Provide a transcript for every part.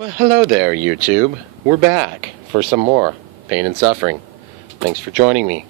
Well, hello there, YouTube. We're back for some more pain and suffering. Thanks for joining me.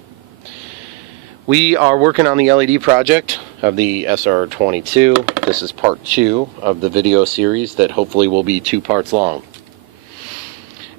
We are working on the LED project of the SR22. This is part 2 of the video series that hopefully will be 2 parts long.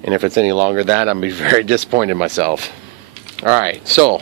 And if it's any longer than that, I'm going to be very disappointed in myself. Alright, so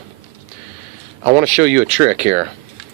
I want to show you a trick here.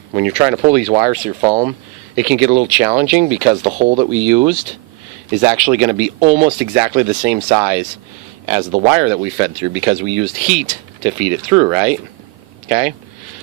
When you're trying to pull these wires through foam, it can get a little challenging because the hole that we used is actually going to be almost exactly the same size as the wire that we fed through because we used heat to feed it through, right? Okay?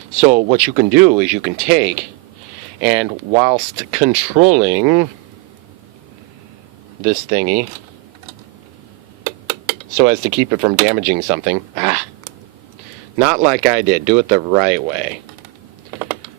So what you can do is you can take, and whilst controlling this thingy so as to keep it from damaging something, not like I did, do it the right way.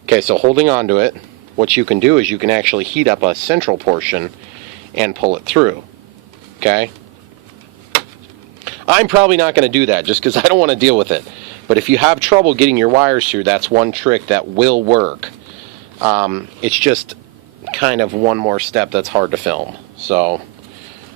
Okay, so holding on to it, what you can do is you can actually heat up a central portion and pull it through. Okay? I'm probably not going to do that just because I don't want to deal with it. But if you have trouble getting your wires through, that's one trick that will work. It's just kind of one more step that's hard to film. So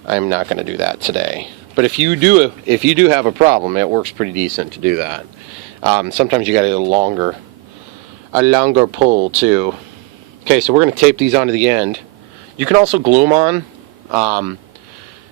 I'm not going to do that today. But if you do have a problem, it works pretty decent to do that. Sometimes you got a longer pull too. Okay, so we're going to tape these onto the end. You can also glue them on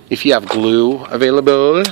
if you have glue available.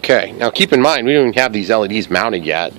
Okay, now keep in mind we don't even have these LEDs mounted yet.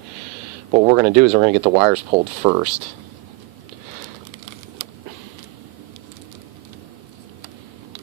What we're going to do is we're going to get the wires pulled first.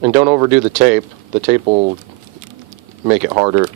And don't overdo the tape. The tape will make it harder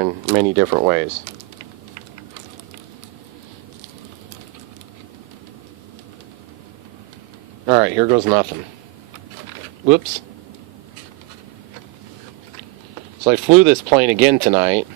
in many different ways. Alright, here goes nothing. Whoops. So I flew this plane again tonight.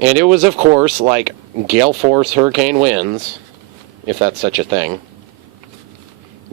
And it was, of course, like gale force hurricane winds, if that's such a thing.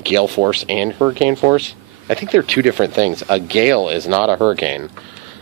Gale force and hurricane force? I think they're two different things. A gale is not a hurricane.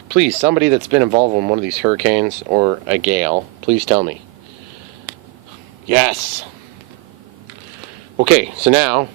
Please, somebody that's been involved in one of these hurricanes or a gale, please tell me. Yes! Okay, so now,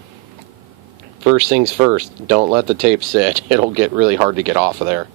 first things first, don't let the tape sit. It'll get really hard to get off of there.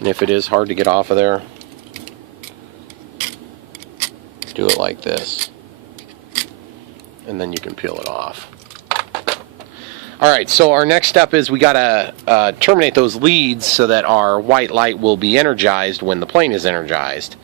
And if it is hard to get off of there, do it like this. And then you can peel it off. Alright, so our next step is we gotta terminate those leads so that our white light will be energized when the plane is energized.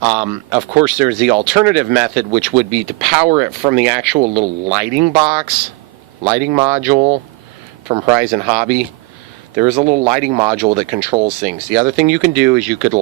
Of course, there's the alternative method, which would be to power it from the actual little lighting box, lighting module from Horizon Hobby. There is a little lighting module that controls things. The other thing you can do is you could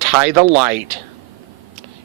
tie the light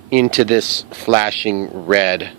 into this flashing red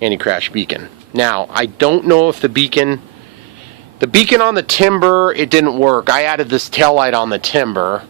anti-crash beacon. Now, I don't know if the beacon on the timber, it didn't work. I added this tail light on the timber,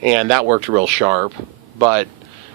and that worked real sharp, but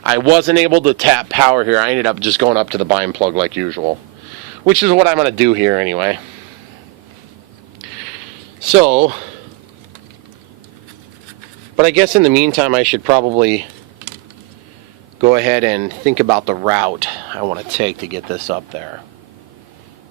I wasn't able to tap power here. I ended up just going up to the bind plug like usual, which is what I'm going to do here anyway. So, but I guess in the meantime I should probably go ahead and think about the route I want to take to get this up there.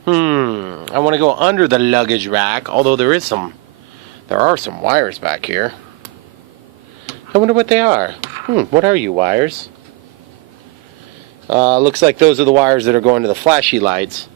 I want to go under the luggage rack, although there are some wires back here. I wonder what they are. What are you wires? Looks like those are the wires that are going to the flashy lights.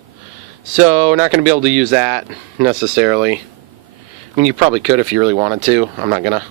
So, not going to be able to use that necessarily. I mean, you probably could if you really wanted to. I'm going to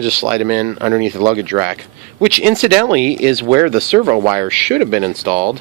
just slide them in underneath the luggage rack, which incidentally is where the servo wire should have been installed.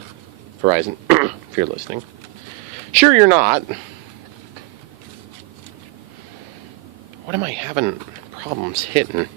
Verizon, if you're listening. Sure, you're not. What am I having problems hitting?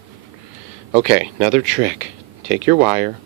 Okay, another trick. Take your wire,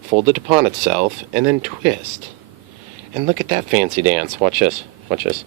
fold it upon itself, and then twist. And look at that fancy dance. Watch this. Watch this.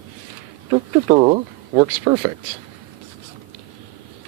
Works perfect.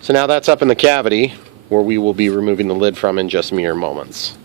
So now that's up in the cavity where we will be removing the lid from in just mere moments.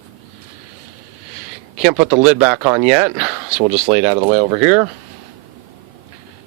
Can't put the lid back on yet, so we'll just lay it out of the way over here.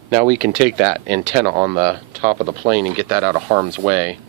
Now we can take that antenna on the top of the plane and get that out of harm's way.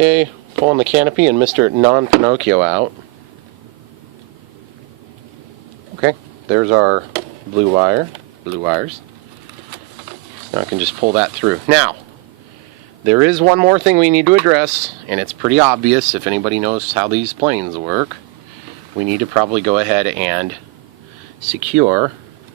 Okay, pulling the canopy and Mr. Non-Pinocchio out. Okay, there's our blue wires. Now I can just pull that through. Now, there is one more thing we need to address, and it's pretty obvious if anybody knows how these planes work. We need to probably go ahead and secure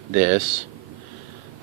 this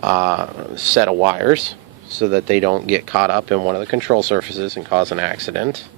set of wires so that they don't get caught up in one of the control surfaces and cause an accident.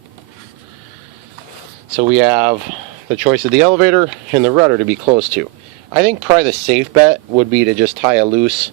So we have the choice of the elevator and the rudder to be close to. I think probably the safe bet would be to just tie a loose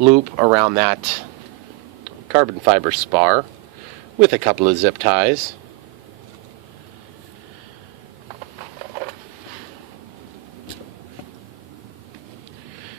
loop around that carbon fiber spar with a couple of zip ties.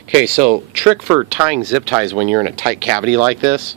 Okay, so trick for tying zip ties when you're in a tight cavity like this,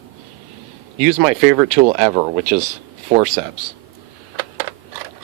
use my favorite tool ever, which is forceps.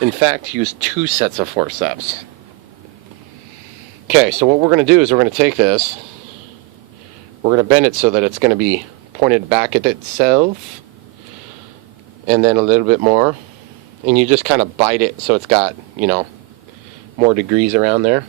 In fact, use 2 sets of forceps. Okay, so what we're going to do is we're going to take this, we're going to bend it so that it's going to be pointed back at itself, and then a little bit more, and you just kind of bite it so it's got, you know, more degrees around there.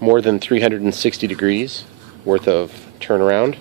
More than 360 degrees worth of turnaround,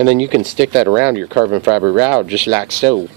and then you can stick that around your carbon fiber rod just like so,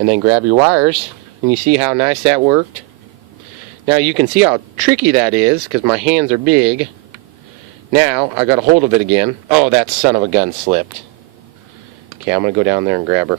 and then grab your wires, and you see how nice that worked. Now you can see how tricky that is because my hands are big. Now I got a hold of it again. Oh, that son of a gun slipped. Okay, I'm gonna go down there and grab her.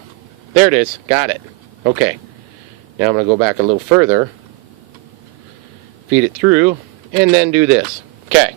There it is, got it. Okay, now I'm gonna go back a little further, feed it through, and then do this. Okay.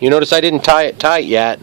You notice I didn't tie it tight yet.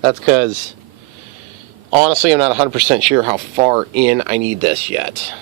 That's because, honestly, I'm not 100% sure how far in I need this yet.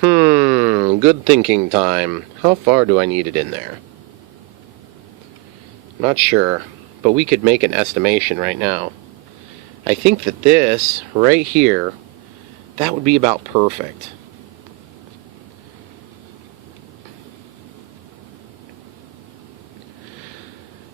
Good thinking time. How far do I need it in there? Not sure, but we could make an estimation right now. I think that this, right here, that would be about perfect.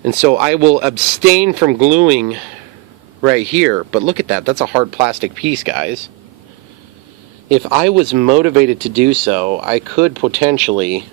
And so I will abstain from gluing right here, but look at that, that's a hard plastic piece, guys. If I was motivated to do so, I could potentially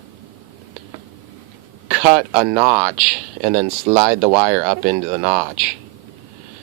cut a notch and then slide the wire up into the notch.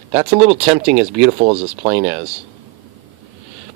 That's a little tempting, as beautiful as this plane is.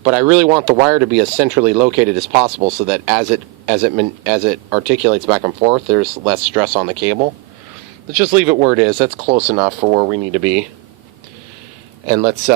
But I really want the wire to be as centrally located as possible so that as it articulates back and forth, there's less stress on the cable. Let's just leave it where it is. That's close enough for where we need to be. And let's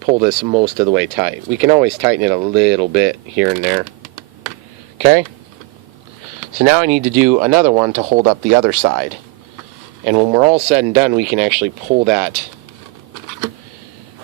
pull this most of the way tight. We can always tighten it a little bit here and there. Okay? So now I need to do another one to hold up the other side. And when we're all said and done, we can actually pull that.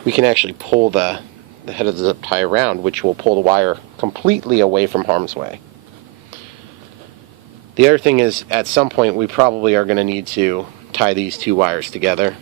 We can actually pull the head of the zip tie around, which will pull the wire completely away from harm's way. The other thing is, at some point, we probably are going to need to tie these 2 wires together,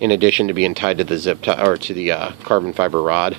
in addition to being tied to the zip tie or to the carbon fiber rod,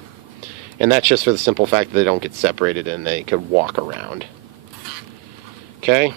and that's just for the simple fact that they don't get separated and they could walk around. Okay,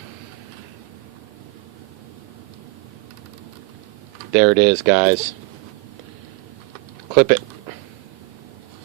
there it is, guys. Clip it.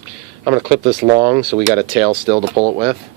I'm going to clip this long, so we got a tail still to pull it with,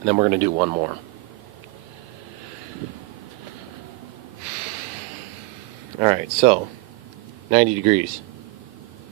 and then we're going to do one more. Alright, so 90 degrees.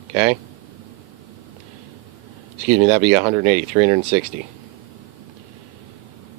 Okay? Excuse me, that'd be 180, 360.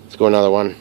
Let's go another one.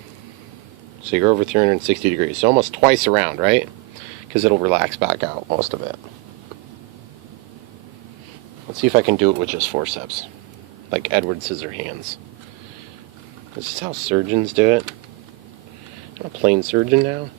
So you're over 360 degrees. So almost twice around, right? Because it'll relax back out, most of it. Let's see if I can do it with just forceps. Like Edward Scissorhands. This is how surgeons do it. I'm a plain surgeon now.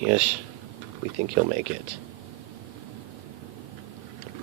Yes, we think he'll make it.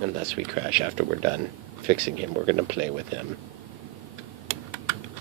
Unless we crash after we're done fixing him, we're going to play with him.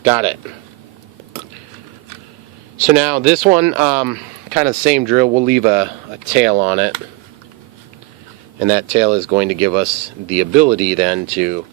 Got it. So now this one, kind of same drill. We'll leave a tail on it. And that tail is going to give us the ability then to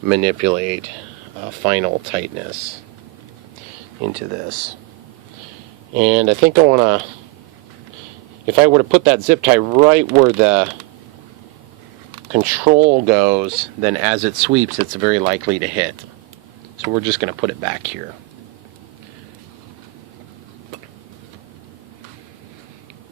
manipulate final tightness into this. And I think I want to, if I were to put that zip tie right where the control goes, then as it sweeps, it's very likely to hit. So we're just going to put it back here.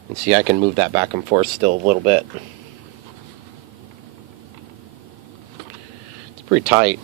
And see, I can move that back and forth still a little bit. It's pretty tight.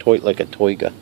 Tight like a toiga.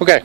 Okay.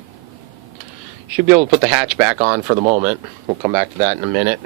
Should be able to put the hatch back on for the moment. We'll come back to that in a minute.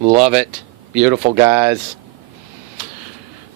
Love it. Beautiful, guys.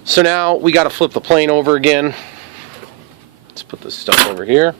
So now we got to flip the plane over again. Let's put this stuff over here.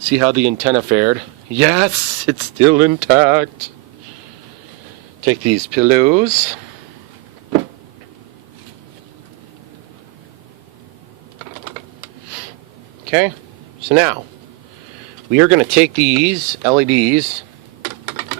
See how the antenna fared. Yes, it's still intact. Take these pillows. Okay, so now we are going to take these LEDs,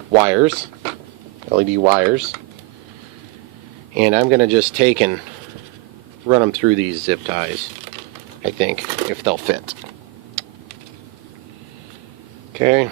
wires, LED wires, and I'm going to just take and run them through these zip ties, I think, if they'll fit. Okay.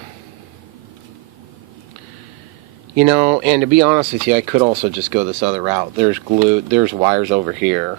You know, and to be honest with you, I could also just go this other route. There's glue, there's wires over here.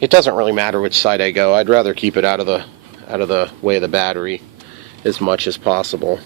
It doesn't really matter which side I go. I'd rather keep it out of the way of the battery as much as possible.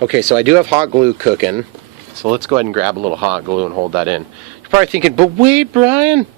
Okay, so I do have hot glue cooking. So let's go ahead and grab a little hot glue and hold that in. You're probably thinking, but wait, Brian,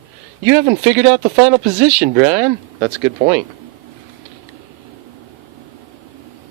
you haven't figured out the final position, Brian. That's a good point.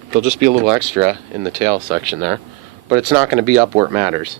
There'll just be a little extra in the tail section there, but it's not going to be up where it matters.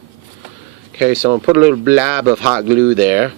Okay, so I'm going to put a little blab of hot glue there.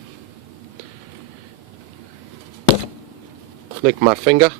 Lick my finger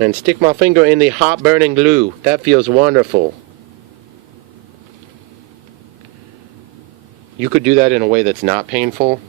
and stick my finger in the hot burning glue. That feels wonderful. You could do that in a way that's not painful.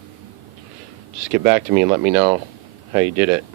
Just get back to me and let me know how you did it.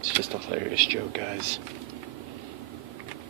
It's just a hilarious joke, guys.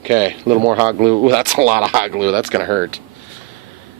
Okay, a little more hot glue. Ooh, that's a lot of hot glue. That's gonna hurt.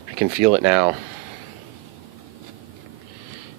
I can feel it now.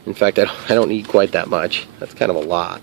In fact, I don't need quite that much. That's kind of a lot.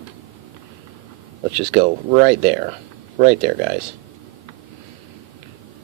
Let's just go right there. Right there, guys.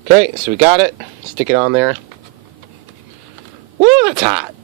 Okay, so we got it. Stick it on there. Woo, that's hot.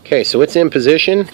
Okay, so it's in position.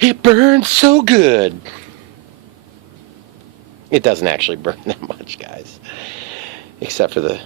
It burns so good. It doesn't actually burn that much, guys. Except for the...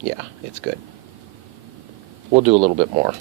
Yeah, it's good. We'll do a little bit more.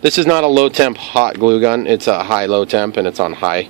This is not a low temp hot glue gun. It's a high low temp, and it's on high.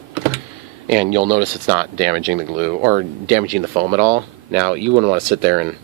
And you'll notice it's not damaging the glue or damaging the foam at all. Now, you wouldn't want to sit there and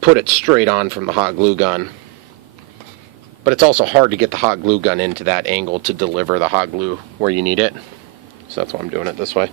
put it straight on from the hot glue gun. But it's also hard to get the hot glue gun into that angle to deliver the hot glue where you need it. So that's why I'm doing it this way.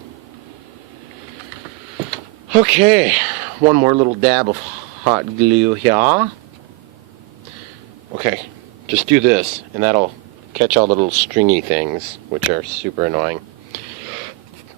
Okay, one more little dab of hot glue here. Okay, just do this, and that'll catch all the little stringy things, which are super annoying.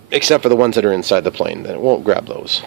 Except for the ones that are inside the plane, then it won't grab those.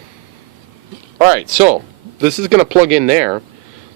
Alright, so this is going to plug in there.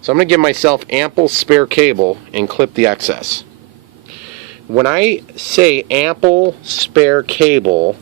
So I'm going to give myself ample spare cable and clip the excess. When I say ample spare cable,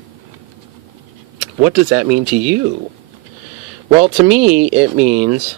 what does that mean to you? Well, to me, it means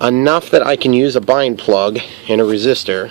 enough that I can use a bind plug and a resistor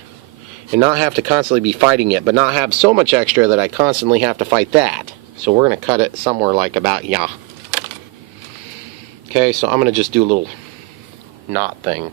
and not have to constantly be fighting it, but not have so much extra that I constantly have to fight that. So we're going to cut it somewhere like about yeah. Okay, so I'm going to just do a little knot thing.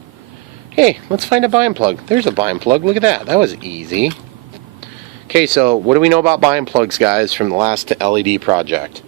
Hey, let's find a bind plug. There's a bind plug. Look at that. That was easy. Okay, so what do we know about bind plugs, guys, from the last LED project?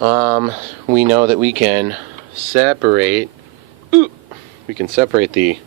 We know that we can separate. We can separate the.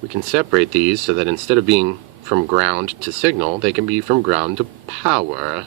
We can separate these so that instead of being from ground to signal, they can be from ground to power.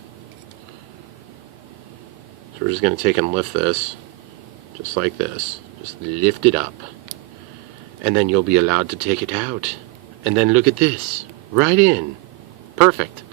So we're just going to take and lift this, just like this. Just lift it up. And then you'll be allowed to take it out. And then look at this, right in. Perfect.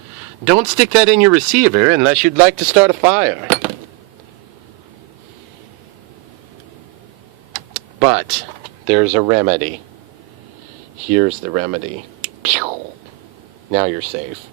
Don't stick that in your receiver unless you'd like to start a fire. But there's a remedy. Here's the remedy. Now you're safe.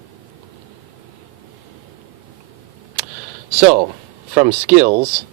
So, from skills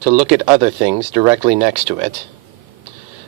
to look at other things directly next to it.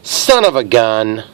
Son of a gun!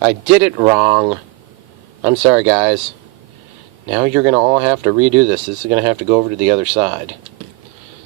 I did it wrong. I'm sorry, guys. Now you're going to all have to redo this. This is going to have to go over to the other side.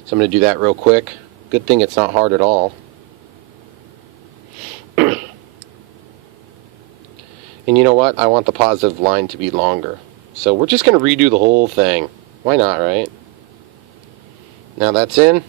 So I'm going to do that real quick. Good thing it's not hard at all. And you know what? I want the positive line to be longer. So we're just going to redo the whole thing. Why not, right? Now that's in.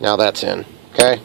Now that's in. Okay?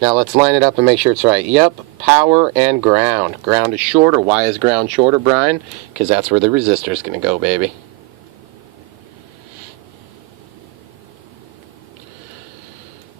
Now let's line it up and make sure it's right. Yep, power and ground. Ground is shorter. Why is ground shorter, Brian? Because that's where the resistor is going to go, baby.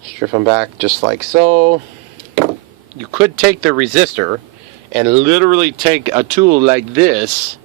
Strip them back just like so. You could take the resistor and literally take a tool like this,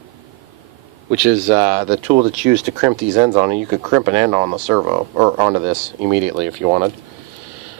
which is the tool that's used to crimp these ends on, and you could crimp an end on the servo, or onto this immediately if you wanted.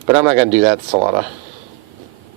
But I'm not going to do that. It's a lot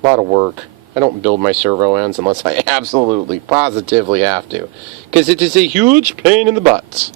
of work. I don't build my servo ends unless I absolutely, positively have to, because it is a huge pain in the butt.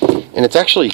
And it's actually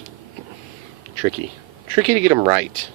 tricky to get them right.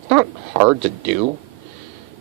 It's not hard to do.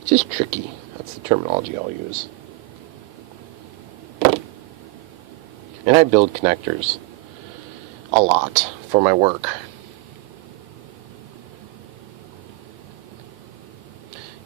It's just tricky. That's the terminology I'll use. And I build connectors a lot for my work.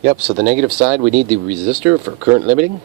Yep, so the negative side, we need the resistor for current limiting.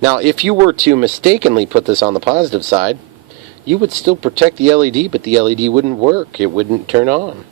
Now, if you were to mistakenly put this on the positive side, you would still protect the LED, but the LED wouldn't work. It wouldn't turn on.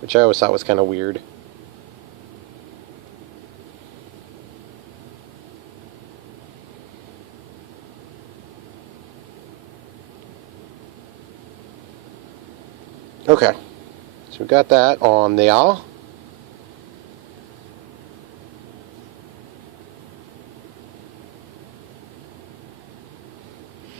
Which I always thought was kind of weird. Okay, so we got that on there.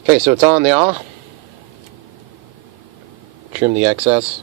Okay, so it's on there. Trim the excess.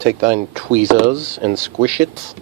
Take thine tweezers and squish it.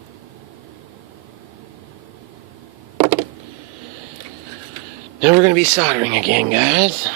Now we're going to be soldering again, guys.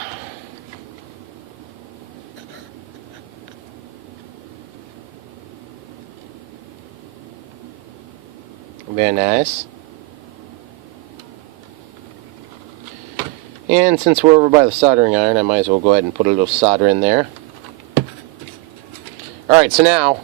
Very nice. And since we're over by the soldering iron, I might as well go ahead and put a little solder in there. Alright, so now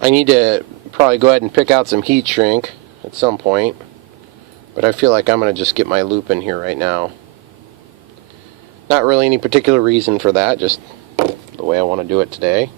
I need to probably go ahead and pick out some heat shrink at some point. But I feel like I'm going to just get my loop in here right now. Not really any particular reason for that, just the way I want to do it today.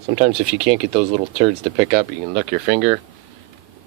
Sometimes if you can't get those little turds to pick up, you can lick your finger.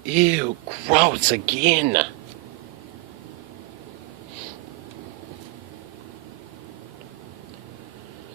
Ew, gross again.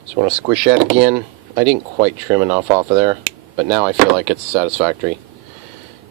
So I want to squish that again. I didn't quite trim enough off of there, but now I feel like it's satisfactory.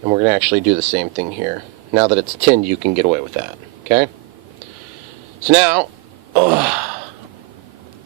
And we're going to actually do the same thing here. Now that it's tinned, you can get away with that. Okay? So now,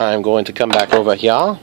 I'm going to come back over here.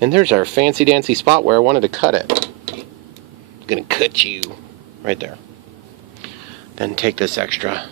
And there's our fancy dancy spot where I wanted to cut it. I'm going to cut you right there. Then take this extra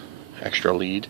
lead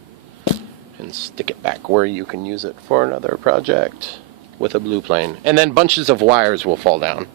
and stick it back where you can use it for another project with a blue plane. And then bunches of wires will fall down.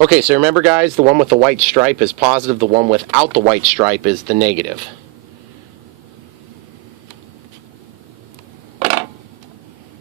Okay, so remember guys, the one with the white stripe is positive, the one without the white stripe is the negative.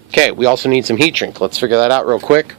Okay, we also need some heat shrink. Let's figure that out real quick.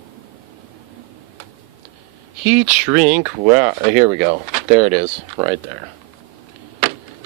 Heat shrink, well, here we go. There it is, right there.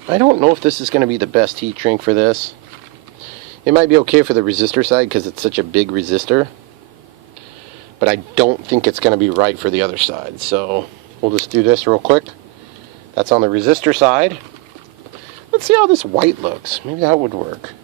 I don't know if this is going to be the best heat shrink for this. It might be okay for the resistor side because it's such a big resistor. But I don't think it's going to be right for the other side. So we'll just do this real quick. That's on the resistor side. Let's see how this white looks. Maybe that would work.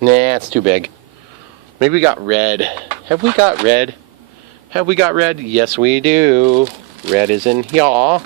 Nah, it's too big. Maybe we got red. Have we got red? Have we got red? Yes, we do. Red is in here.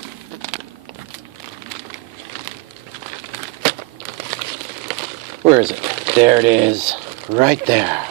Where is it? There it is. Right there.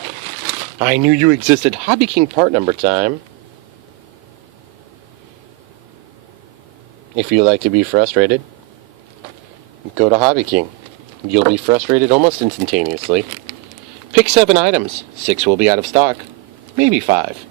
I knew you existed. Hobby King part number time. If you like to be frustrated, go to Hobby King. You'll be frustrated almost instantaneously. Pick 7 items. 6 will be out of stock. Maybe 5.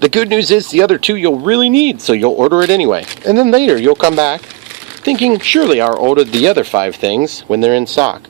The good news is the other 2 you'll really need, so you'll order it anyway. And then later you'll come back thinking, surely I'll order the other 5 things when they're in stock.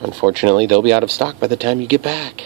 Unfortunately, they'll be out of stock by the time you get back.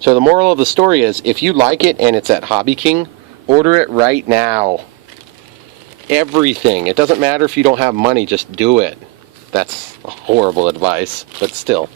So the moral of the story is, if you like it and it's at Hobby King, order it right now. Everything. It doesn't matter if you don't have money, just do it. That's horrible advice, but still.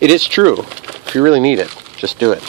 It is true. If you really need it, just do it.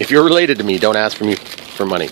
If you're related to me, don't ask for me for money.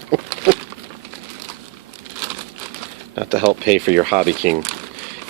Not to help pay for your Hobby King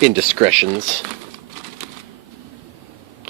indiscretions.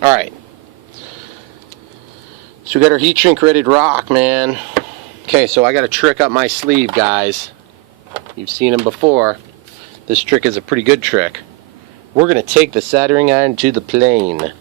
Alright. So we got our heat shrink ready to rock, man. Okay, so I got a trick up my sleeve, guys. You've seen them before. This trick is a pretty good trick. We're going to take the soldering iron to the plane.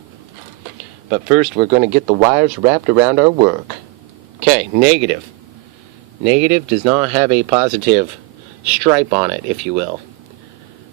But first, we're going to get the wires wrapped around our work. Okay, negative. Negative does not have a positive stripe on it, if you will.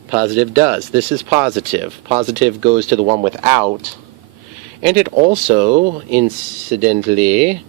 Positive does. This is positive. Positive goes to the one without. And it also, incidentally,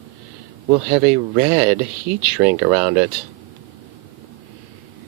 will have a red heat shrink around it.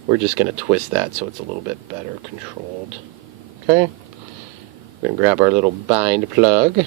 We're just going to twist that so it's a little bit better controlled. Okay? We're going to grab our little bind plug.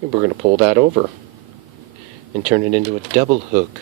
And we're going to pull that over and turn it into a double hook.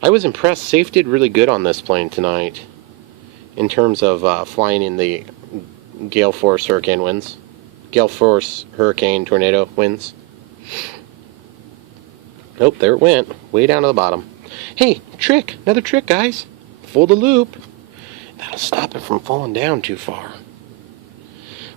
I was impressed. Safe did really good on this plane tonight in terms of flying in the gale force hurricane winds. Gale force hurricane tornado winds. Nope, there it went. Way down to the bottom. Hey, trick. Another trick, guys. Fold the loop. That'll stop it from falling down too far.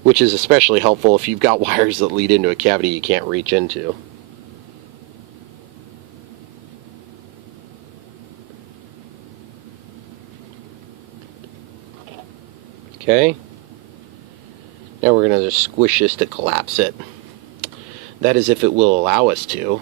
Which is especially helpful if you've got wires that lead into a cavity you can't reach into. Okay. Now we're going to just squish this to collapse it. That is if it will allow us to.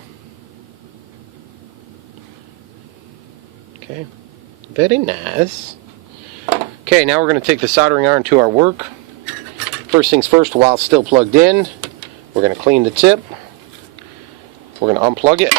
Okay. Very nice. Okay, now we're going to take the soldering iron to our work. First things first, while it's still plugged in, we're going to clean the tip. We're going to unplug it.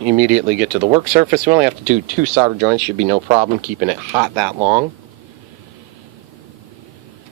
Immediately get to the work surface. We only have to do 2 solder joints. Should be no problem keeping it hot that long.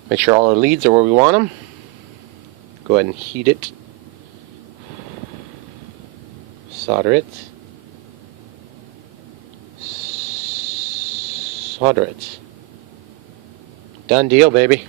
Make sure all our leads are where we want them. Go ahead and heat it. Solder it. Solder it. Done deal, baby.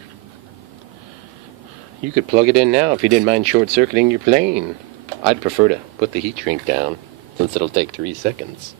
You could plug it in now if you didn't mind short-circuiting your plane. I'd prefer to put the heat shrink down, since it'll take 3 seconds.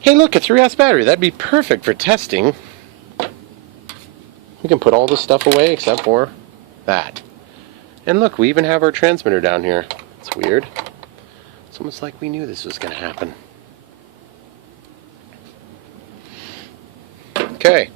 Hey look, a 3S battery. That'd be perfect for testing. We can put all this stuff away except for that. And look, we even have our transmitter down here. It's weird. It's almost like we knew this was going to happen. Okay.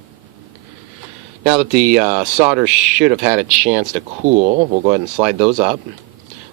Now that the solder should have had a chance to cool, we'll go ahead and slide those up.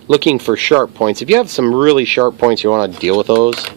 Looking for sharp points. If you have some really sharp points, you want to deal with those.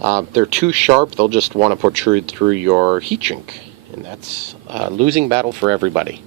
If they're too sharp, they'll just want to protrude through your heat shrink. And that's a losing battle for everybody.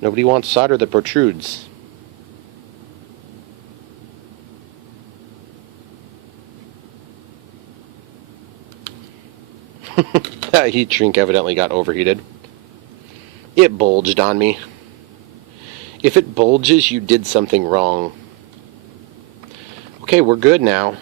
Nobody wants solder that protrudes. That heat shrink evidently got overheated. It bulged on me. If it bulges, you did something wrong. Okay, we're good now.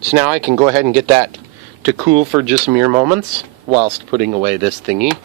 So now I can go ahead and get that to cool for just mere moments whilst putting away this thingy.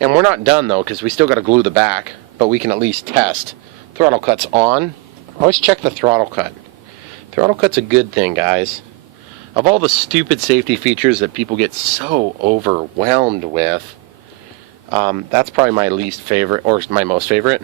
And we're not done though, because we still got to glue the back, but we can at least test. Throttle cut's on. Always check the throttle cut. Throttle cut's a good thing, guys. Of all the stupid safety features that people get so overwhelmed with, that's probably my least favorite, or my most favorite.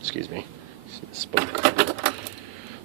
Excuse me. Spoke.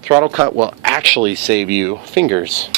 Throttle cut will actually save you fingers,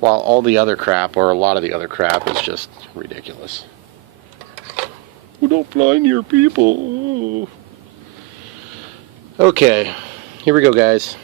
while all the other crap, or a lot of the other crap, is just ridiculous. Oh, don't fly near people. Okay, here we go, guys.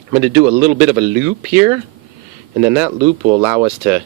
I'm going to do a little bit of a loop here, and then that loop will allow us to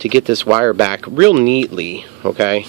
get this wire back real neatly, okay?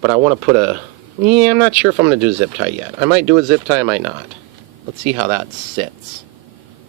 But I want to put a... Yeah, I'm not sure if I'm going to do a zip tie yet. I might do a zip tie, I might not. Let's see how that sits.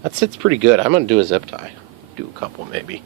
That sits pretty good. I'm going to do a zip tie. Do a couple, maybe.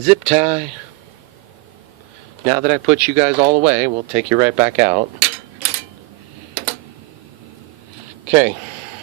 Zip tie. Now that I put you guys all away, we'll take you right back out. Okay,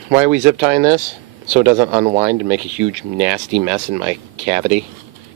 why are we zip tying this? So it doesn't unwind and make a huge nasty mess in my cavity.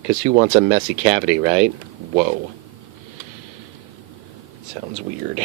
Because who wants a messy cavity, right? Whoa. Sounds weird.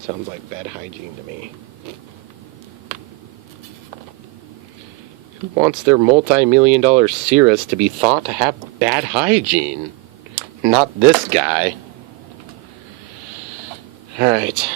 Sounds like bad hygiene to me. Who wants their multi-million-dollar Cirrus to be thought to have bad hygiene? Not this guy. Alright.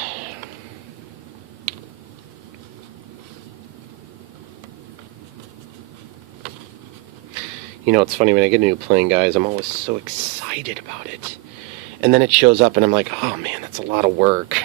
You know, it's funny, when I get a new plane, guys, I'm always so excited about it. And then it shows up and I'm like, oh man, that's a lot of work.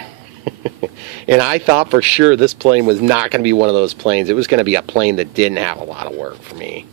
And I thought for sure this plane was not going to be one of those planes. It was going to be a plane that didn't have a lot of work for me.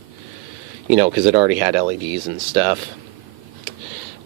You know, because it already had LEDs and stuff.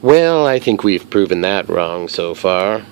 Well, I think we've proven that wrong so far.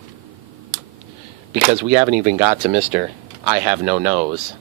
Because we haven't even got to Mr. I have no nose.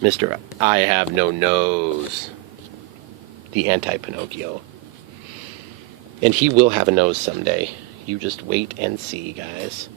Mr. I have no nose. The anti-Pinocchio. And he will have a nose someday. You just wait and see, guys.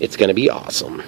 It's going to be awesome.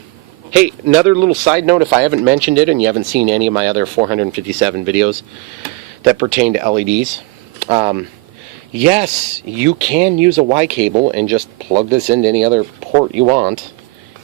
Hey, another little side note, if I haven't mentioned it and you haven't seen any of my other 457 videos that pertain to LEDs, yes, you can use a Y cable and just plug this into any other port you want.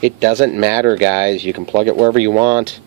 It doesn't matter, guys. You can plug it wherever you want.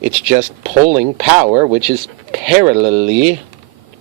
It's just pulling power, which is parallelly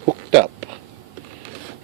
hooked up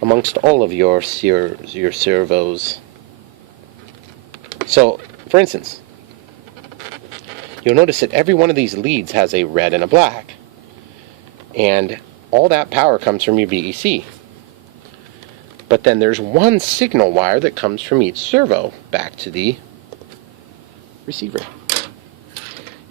amongst all of your servos. So, for instance, you'll notice that every one of these leads has a red and a black. And all that power comes from your VEC. But then there's one signal wire that comes from each servo back to the receiver.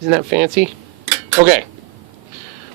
Isn't that fancy? Okay.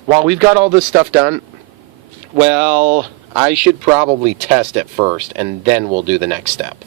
While we've got all this stuff done, well, I should probably test it first, and then we'll do the next step,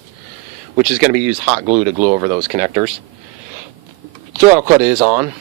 which is going to be use hot glue to glue over those connectors. Throttle cut is on.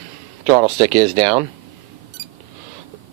Throttle stick is down.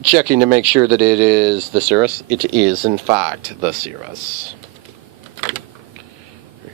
Checking to make sure that it is the Cirrus. It is, in fact, the Cirrus.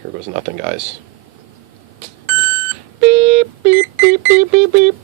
Here goes nothing, guys. Beep, beep, beep, beep, beep, beep.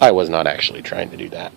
I was not actually trying to do that.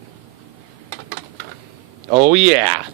Oh, yeah.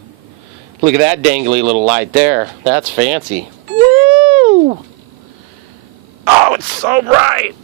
Look at that dangly little light there. That's fancy. Woo! Oh, it's so bright.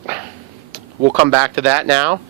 We'll come back to that now.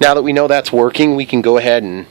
Now that we know that's working, we can go ahead and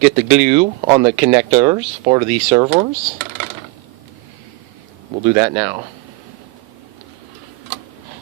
get the glue on the connectors for the servos. We'll do that now.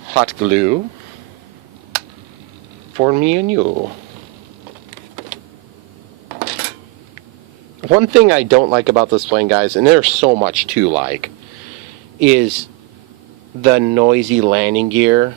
Hot glue for me and you. One thing I don't like about this plane, guys, and there's so much to like, is the noisy landing gear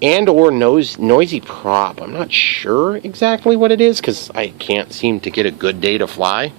and or noisy prop. I'm not sure exactly what it is because I can't seem to get a good day to fly.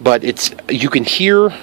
But it's, you can hear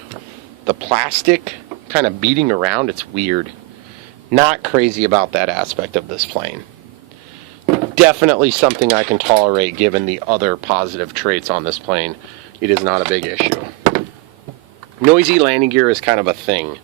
the plastic kind of beating around. It's weird. Not crazy about that aspect of this plane. Definitely something I can tolerate given the other positive traits on this plane. It is not a big issue. Noisy landing gear is kind of a thing.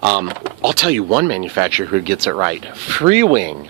I'll tell you one manufacturer who gets it right. Freewing.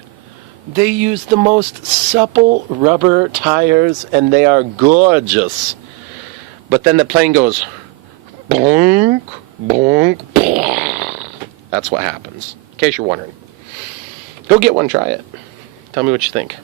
They use the most supple rubber tires and they are gorgeous. But then the plane goes bonk, bonk, bonk. That's what happens. In case you're wondering. Go get one, try it. Tell me what you think.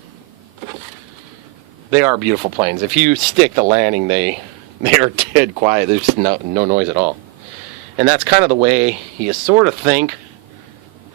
They are beautiful planes. If you stick the landing, they are dead quiet. There's no noise at all. And that's kind of the way you sort of think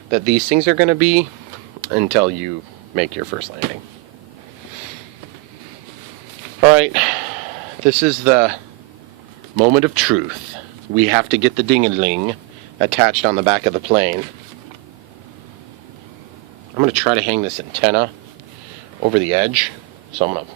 that these things are going to be until you make your first landing. Alright, this is the moment of truth. We have to get the ding-a-ling attached on the back of the plane. I'm going to try to hang this antenna over the edge. So I'm going to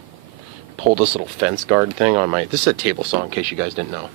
pull this little fence guard thing on my... This is a table saw, in case you guys didn't know.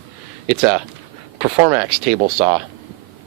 It's a Performax table saw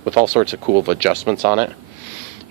with all sorts of cool adjustments on it.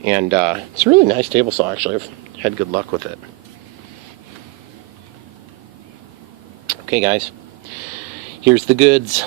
And it's a really nice table saw, actually. I've had good luck with it. Okay, guys. Here's the goods.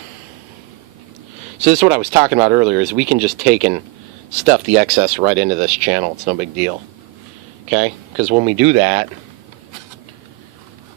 So this is what I was talking about earlier, is we can just take and stuff the excess right into this channel. It's no big deal. Okay? Because when we do that,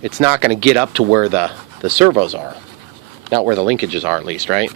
it's not going to get up to where the servos are. Not where the linkages are, at least, right?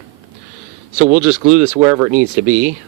So we'll just glue this wherever it needs to be,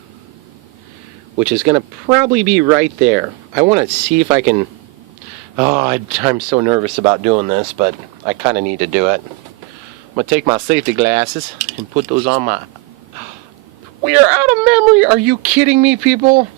which is going to probably be right there. I want to see if I can... Oh, I'm so nervous about doing this, but I kind of need to do it. I'm going to take my safety glasses and put those on my... We are out of memory! Are you kidding me, people?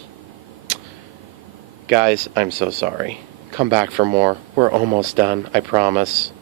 Guys, I'm so sorry. Come back for more. We're almost done, I promise.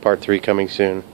Part 3 coming soon.